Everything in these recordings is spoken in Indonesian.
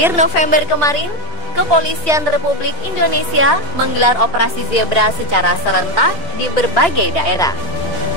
Akhir November kemarin, Kepolisian Republik Indonesia menggelar operasi zebra secara serentak di berbagai daerah.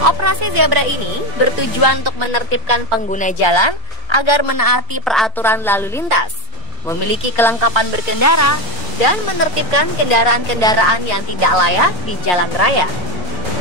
Operasi zebra ini bertujuan untuk menertibkan pengguna jalan agar menaati peraturan lalu lintas, memiliki kelengkapan berkendara, dan menertibkan kendaraan-kendaraan yang tidak layak di jalan raya.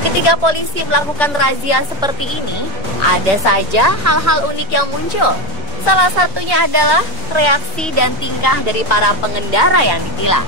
Ketika polisi melakukan razia seperti ini, ada saja hal-hal unik yang muncul. Salah satunya adalah reaksi dan tingkah dari para pengendara yang ditilang.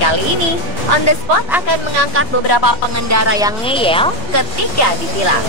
Kali ini, On The Spot akan mengangkat beberapa pengendara yang ngeyel ketika ditilang.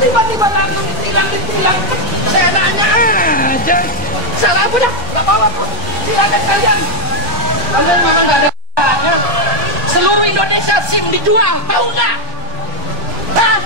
Tiba-tiba langsung ditilang. Saya nanya aja. Salah apa dah? Gak apa-apa. Silakan kalian. Kalian memang gak ada. Seluruh Indonesia SIM dijual, tahu nggak? Hah?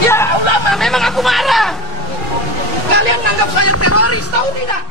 Ya Allah, memang aku marah. Kalian nganggap saya teroris, tahu tidak?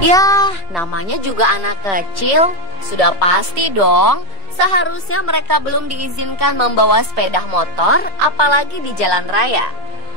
Ya, namanya juga anak kecil, sudah pasti dong. Seharusnya mereka belum diizinkan membawa sepeda motor, apalagi di jalan raya.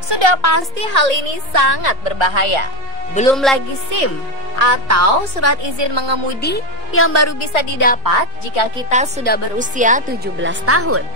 Sudah pasti hal ini sangat berbahaya. Belum lagi SIM atau surat izin mengemudi yang baru bisa didapat jika kita sudah berusia 17 tahun.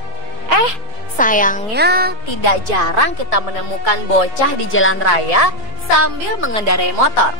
Sayangnya tidak jarang kita menemukan bocah di jalan raya sambil mengendarai motor.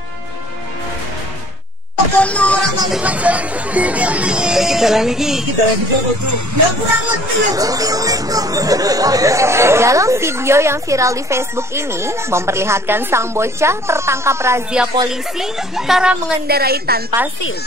Dalam video yang viral di Facebook ini memperlihatkan sang bocah tertangkap razia polisi karena mengendarai tanpa SIM.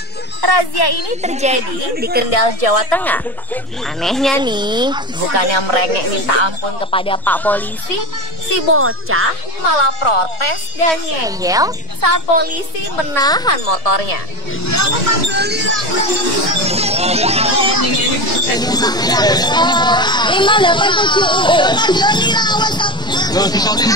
Razia ini terjadi di Kendal, Jawa Tengah. Anehnya nih, bukannya merengek minta ampun kepada Pak Polisi, si bocah malah protes dan ngeyel saat polisi menahan motornya.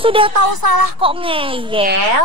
Sudah tahu salah kok ngeyel?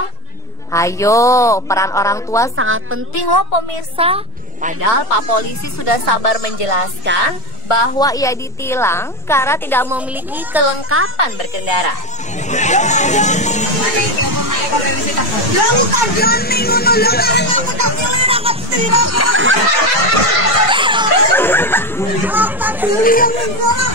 Ayo, peran orang tua sangat penting loh pemirsa. Padahal Pak Polisi sudah sabar menjelaskan bahwa ia ditilang karena tidak memiliki kelengkapan berkendara.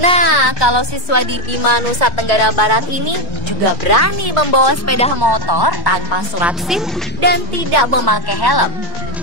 Nah, kalau siswa di Bima, Nusa Tenggara Barat ini juga berani membawa sepeda motor tanpa surat SIM dan tidak memakai helm.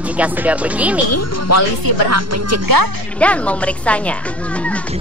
Jika sudah begini, polisi berhak mencegat dan memeriksanya.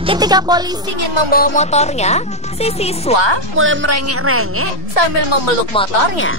Ketika polisi ingin membawa motornya, si siswa mulai merengek-rengek sambil memeluk motornya.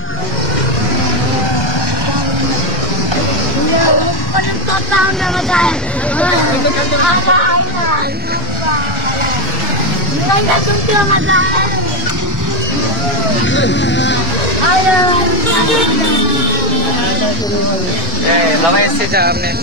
Lama isi jamnya.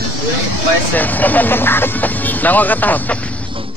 Lama kata.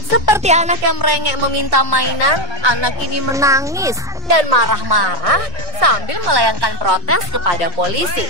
Seperti anak yang merengek meminta mainan, anak ini menangis dan marah-marah sambil melayangkan protes kepada polisi.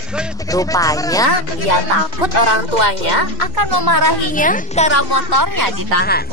Rupanya ia takut orang tuanya akan memarahinya karena motornya ditahan.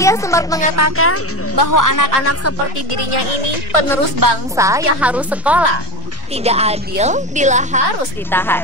Ia sempat mengatakan bahwa anak-anak seperti dirinya ini penerus bangsa yang harus sekolah. Tidak adil bila harus ditahan.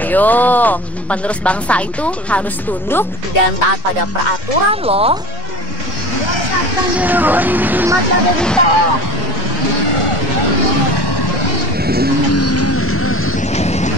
Ayo, penerus bangsa itu harus tunduk dan taat pada peraturan loh.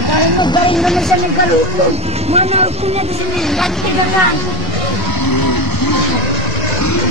Kalau magaling naman siya nagkalupon, mana hukumnya di sini, lagi tegangan.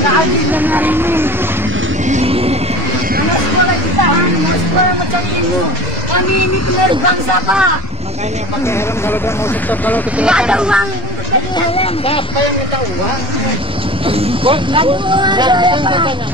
Kaagis na nga rin mo. Mga sekolah kita, mga sekolah macam ini. Kami ini penerus bangsa, Pak. Makanya pakai helm kalau dia mau sektor kalau Tidak kecelakaan. ada uang, pakai helm. Bapak yang minta uang.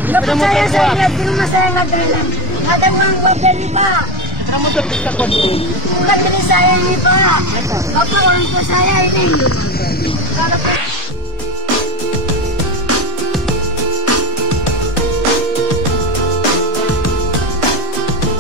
Nggak percaya saya lihat di rumah saya nggak ada helm. Nggak ada uang buat beli, Pak. Kamu terpisah kode. Bukan dari saya ini, Pak. Bapak orang tua saya ini. Kalau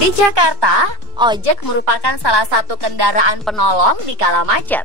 Di Jakarta, ojek merupakan salah satu kendaraan penolong di kala macet.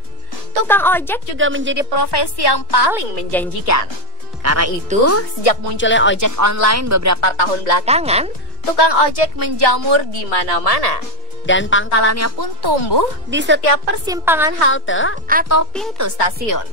Tukang ojek juga menjadi profesi yang paling menjanjikan. Karena itu, sejak munculnya ojek online beberapa tahun belakangan, tukang ojek menjamur di mana-mana. Dan pangkalannya pun tumbuh di setiap persimpangan halte atau pintu stasiun.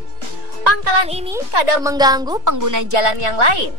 Pangkalan ini kadang mengganggu pengguna jalan yang lain.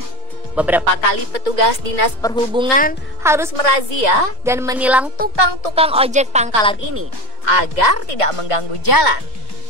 Beberapa kali petugas dinas perhubungan harus merazia dan menilang tukang-tukang ojek pangkalan ini agar tidak mengganggu jalan.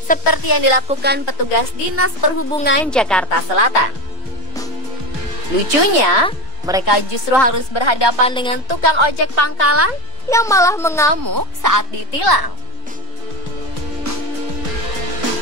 Seperti yang dilakukan petugas dinas perhubungan Jakarta Selatan. Lucunya, mereka justru harus berhadapan dengan tukang ojek pangkalan yang malah mengamuk saat ditilang.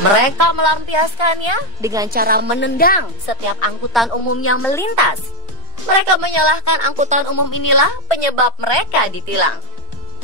Mereka melampiaskannya dengan cara menendang setiap angkutan umum yang melintas. Mereka menyalahkan angkutan umum inilah penyebab mereka ditilang.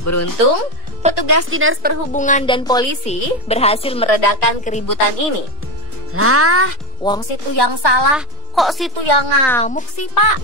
Beruntung, petugas dinas perhubungan dan polisi berhasil meredakan keributan ini. Lah, wong situ yang salah, kok situ yang ngamuk sih, Pak?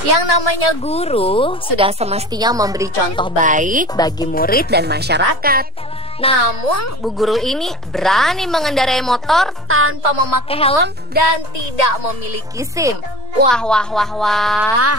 Yang namanya guru sudah semestinya memberi contoh baik bagi murid dan masyarakat. Namun, Bu Guru ini berani mengendarai motor tanpa memakai helm dan tidak memiliki SIM. Wah, wah, wah, wah.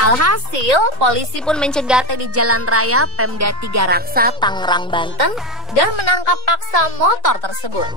Alhasil, polisi pun mencegatnya di Jalan Raya Pemda 3 Raksa, Tangerang, Banten dan menangkap paksa motor tersebut.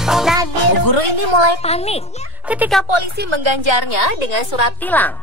Bu Guru ini mulai panik ketika polisi mengganjarnya dengan surat tilang.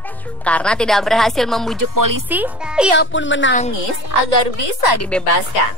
Karena tidak berhasil membujuk polisi, ia pun menangis agar bisa dibebaskan.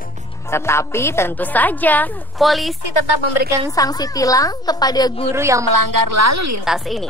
Tetapi tentu saja, polisi tetap memberikan sanksi tilang kepada guru yang melanggar lalu lintas ini.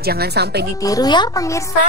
Jangan sampai ditiru ya pemirsa.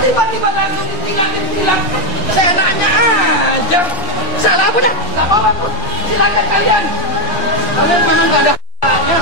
Tiba-tiba langsung ditinggalin. Saya nanya aja. Salah apa deh? Gak apa-apa. Silakan kalian. Kalian mana gak ada k***nya.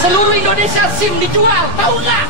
Seluruh Indonesia SIM dijual. Tahu nggak?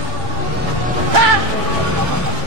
Hah?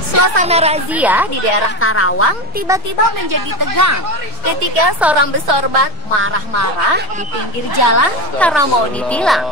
Suasana razia di daerah Karawang tiba-tiba menjadi tegang ketika seorang bersorban marah-marah di pinggir jalan karena mau ditilang.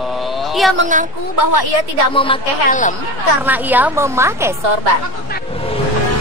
Ia mengaku bahwa ia tidak memakai helm karena ia memakai sorban.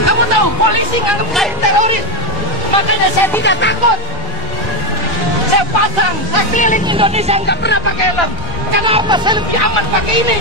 Kamu tahu polisi nganggep saya teroris. Makanya saya tidak takut. Saya pasang, saya keliling Indonesia nggak pernah pakai helm. Karena apa? Saya lebih aman pakai ini.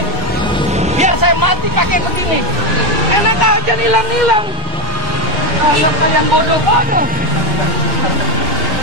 Biar saya mati pakai begini. Enak aja nilang-nilang. Kalian bodoh-bodoh.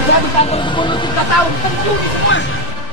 Saya di kantor 10 juta tahun, pencuri semua.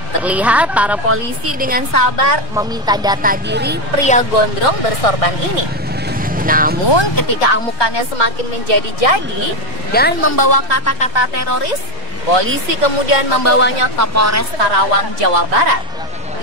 Terlihat para polisi dengan sabar meminta data diri pria gondrong bersorban ini. Namun ketika amukannya semakin menjadi-jadi dan membawa kata-kata teroris, polisi kemudian membawanya ke Polres Karawang, Jawa Barat.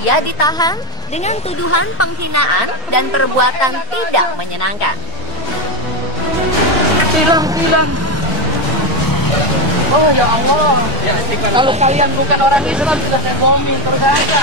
Ia ditahan dengan tuduhan penghinaan dan perbuatan tidak menyenangkan. Tilang. Oh ya Allah. Kalau kalian bukan orang Islam sudah saya bombing terus aja.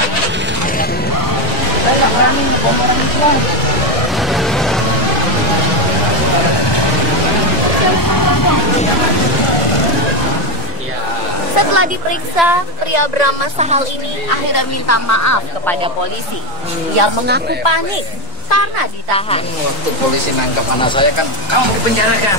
Saya nggak berani bom orang Islam. Setelah diperiksa, pria bernama Sahal ini akhirnya minta maaf kepada polisi. Ia mengaku panik karena ditahan. Waktu polisi nangkap anak saya kan, kamu dipenjarakan.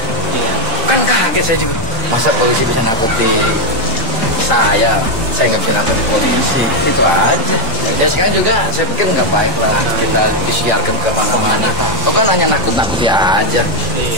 Kan kaget saya juga. Masa polisi bisa nakuti saya nggak bisa nakuti polisi, itu aja. Dan sekarang juga saya pikir nggak baik lah kita disiarkan ke mana-mana. Kok kan hanya nakut-nakuti aja.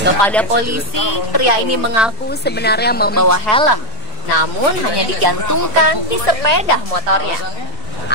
Kepada polisi, pria ini mengaku sebenarnya membawa helm, namun hanya digantungkan di sepeda motornya.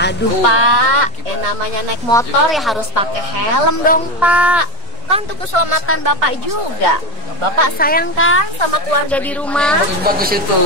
Aduh Pak, yang namanya naik motor ya harus pakai helm dong Pak. Kan untuk keselamatan Bapak juga. Bapak sayang kan sama keluarga di rumah? Bagus itu.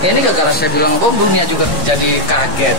Ini gara-gara saya bilang bom, dunia juga jadi kaget.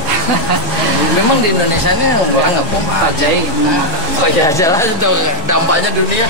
Memang di Indonesia ini orang nggak bom aja ini. Oh ya jelas itu dampaknya dunia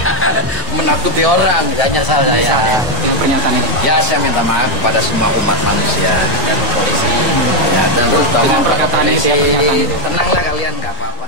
menakuti orang. Hanya saya. Pernyataan ini. Ya saya minta maaf kepada semua umat manusia dan polisi. Ya, dan terutama perkataan ini saya pernyataan. Tenanglah kalian, nggak apa-apa.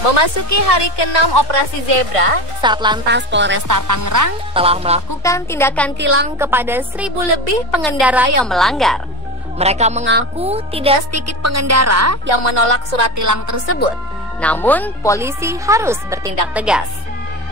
Memasuki hari ke-6 operasi Zebra, Satlantas Polresta Tangerang telah melakukan tindakan tilang kepada 1.000 lebih pengendara yang melanggar. Mereka mengaku tidak sedikit pengendara yang menolak surat tilang tersebut. Namun, polisi harus bertindak tegas.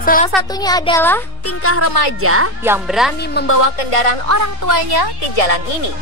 Salah satunya adalah tingkah remaja yang berani membawa kendaraan orang tuanya di jalan ini.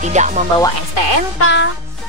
Tidak membawa STNK,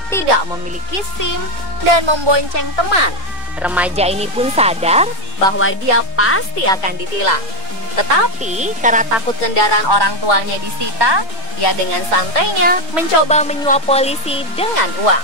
tidak memiliki SIM, dan membonceng teman. Remaja ini pun sadar bahwa dia pasti akan ditilang. Tetapi karena takut kendaraan orang tuanya disita, ia dengan santainya mencoba menyuap polisi dengan uang.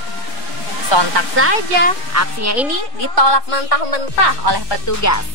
Sontak saja, aksinya ini ditolak mentah-mentah oleh petugas.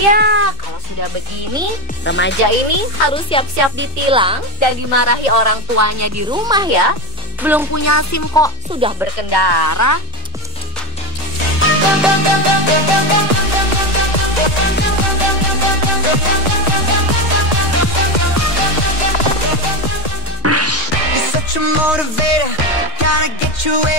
Ya, kalau sudah begini, remaja ini harus siap-siap ditilang dan dimarahi orang tuanya di rumah ya. Belum punya SIM kok sudah berkendara.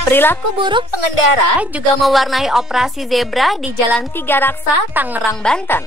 Perilaku buruk pengendara juga mewarnai operasi Zebra di Jalan Tiga Raksa, Tangerang, Banten.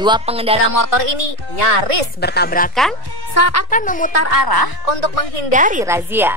Dua pengendara motor ini nyaris bertabrakan saat akan memutar arah untuk menghindari razia.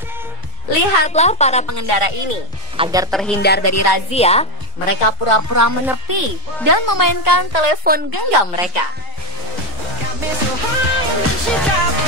Lihatlah para pengendara ini. Agar terhindar dari razia, mereka pura-pura menepi dan memainkan telepon genggam mereka.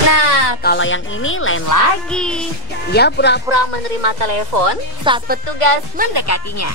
Nah, kalau yang ini lain lagi. Ia pura-pura menerima telepon saat petugas mendekatinya.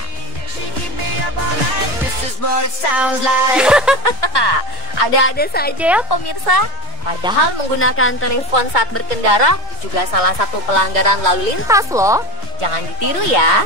Ada-ada saja ya pemirsa. Padahal menggunakan telepon saat berkendara juga salah satu pelanggaran lalu lintas loh. Jangan ditiru ya.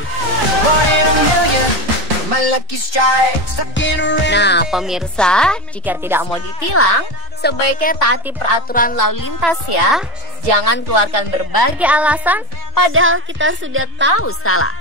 Nah pemirsa, jika tidak mau ditilang, sebaiknya taati peraturan lalu lintas ya. Jangan keluarkan berbagai alasan, padahal kita sudah tahu salah.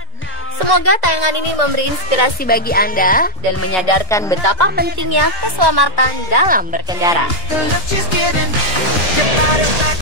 Semoga tayangan ini memberi inspirasi bagi Anda dan menyadarkan betapa pentingnya keselamatan dalam berkendara.